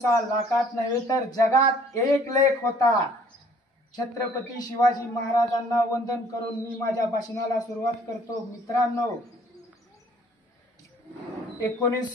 लाखात नव्हे तर जगात एक लेख होता। छत्रपती शिवाजी महाराजांना वंदन करून मी माझ्या भाषणाला सुरुवात करतो। मित्रांनो, 19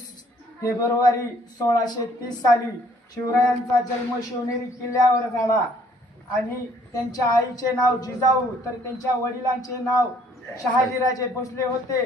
फेब्रुवारी 1630 साली शिवरायांचा जन्म शिवनेरी किल्ल्यावर झाला आणि त्यांच्या आईचे नाव जिजाऊ तर त्यांच्या वडिलांचे नाव शहाजीराजे भोसले होते।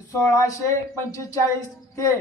1645 ते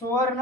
सुवर्ण,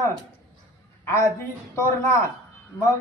आधी तोरणा, मग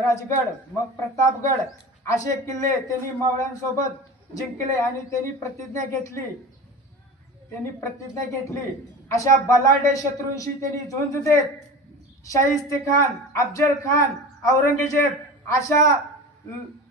राजगड, मग प्रतापगड असे किल्ले त्यांनी मावळ्यांसोबत जिंकले आणि त्यांनी प्रतिज्ञा घेतली। अशा बलाढ्य शत्रूंशी त्यांनी झुंज देत शाहिस्तेखान, अफजल खान, औरंगजेब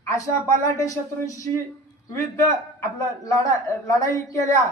अशा बलाढ्य शत्रूंशी विरुद्ध लढाई केल्या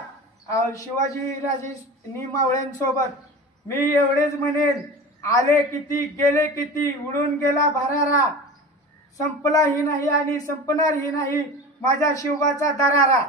शिवाजीराजेंनी मावळ्यांसोबत। मी एवढेच म्हणेन, आले किती गेले किती, उडून गेला भरारा, संपलाही नाही आणि संपणारही नाही माझ्या शिवबाचा दरारा।